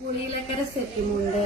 പുളിയിലക്കര സെറ്റുമുണ്ട്,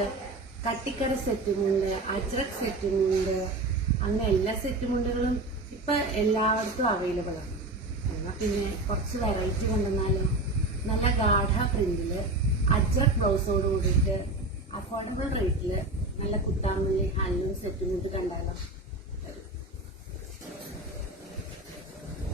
കട്ടിക്കര സെറ്റുമുണ്ട്, അജ്രക് സെറ്റുമുണ്ട്, അങ്ങനെ എല്ലാ സെറ്റുമുണ്ടുകളും ഇപ്പൊ എല്ലായിടത്തും അവൈലബിൾ ആണ്. എന്നാൽ പിന്നെ കുറച്ച് വെറൈറ്റി കൊണ്ടുവന്നാലോ. നല്ല ഗാഢ പ്രിന്റില് അജ്രക് ബ്ലൗസോട് കൂടിയിട്ട് അഫോർഡബിൾ റേറ്റില് നല്ല കുത്താമ്പള്ളി ഹാൻഡ്ലൂം സെറ്റുമുണ്ട് കണ്ടാലോ.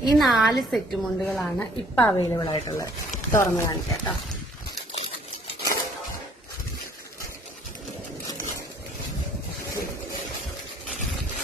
ഈ 4 സെറ്റുമുണ്ടുകളാണ് ഇപ്പൊ അവൈലബിൾ ആയിട്ടുള്ളത്. തുറന്നു കാണിക്കാം കേട്ടോ.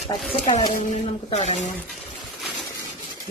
പച്ച കളറിൽ നിന്ന് നമുക്ക് തുടങ്ങാം.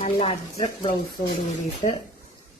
നല്ല അജ്രക് ബ്ലൗസോട് കൂടിയിട്ട്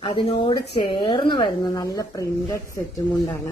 അതിനോട് ചേർന്ന് വരുന്ന നല്ല പ്രിന്റഡ് സെറ്റുമുണ്ടാണ്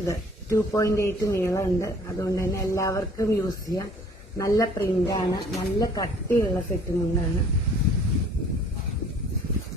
ഇത്. 2.8 നീളമുണ്ട്, അതുകൊണ്ട് തന്നെ എല്ലാവർക്കും യൂസ് ചെയ്യാം. നല്ല പ്രിന്റാണ്, നല്ല കട്ടിയുള്ള സെറ്റുമുണ്ടാണ്.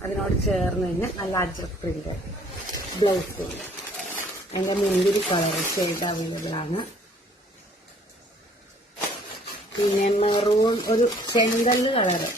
അതിനോട് ചേർന്ന് തന്നെ നല്ല അജ്രക് പ്രിന്റ് ബ്ലൗസ്. അതിന്റെ മുന്തിരി കളർ ഷെയ്ഡ് അവൈലബിൾ ആണ്. പിന്നെ മെറൂൺ, ഒരു ചെങ്കല്ല് കളറ്,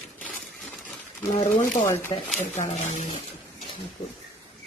മെറൂൺ പോലത്തെ ഒരു കളറാണ്.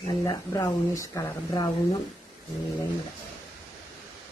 നല്ല ബ്രൗണിഷ് കളർ, ബ്രൗണും നീലയും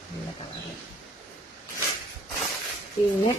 നല്ല കളറ്. പിന്നെ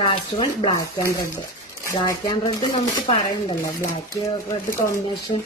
last one black and red. Black and red നമുക്ക് പറയണ്ടല്ലോ, ബ്ലാക്ക് റെഡ് കോമ്പിനേഷൻ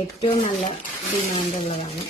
ഏറ്റവും നല്ല ഡിമാൻഡ് ഉള്ളതാണ്.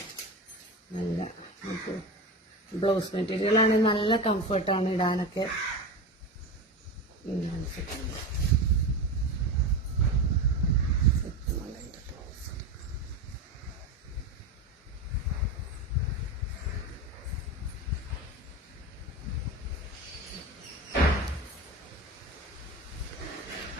നല്ല നമുക്ക് ബ്ലൗസ് മെറ്റീരിയൽ ആണെങ്കിൽ നല്ല കംഫർട്ടാണ് ഇടാനൊക്കെ.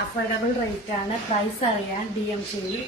അഫോർഡബിൾ റേറ്റ് ആണ്. പ്രൈസ് അറിയാൻ DM ചെയ്യും.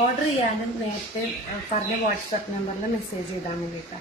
ഓർഡർ ചെയ്യാനും നേരത്തെ പറഞ്ഞ വാട്സാപ്പ് നമ്പറിൽ മെസ്സേജ് ചെയ്താൽ മതി കേട്ടോ.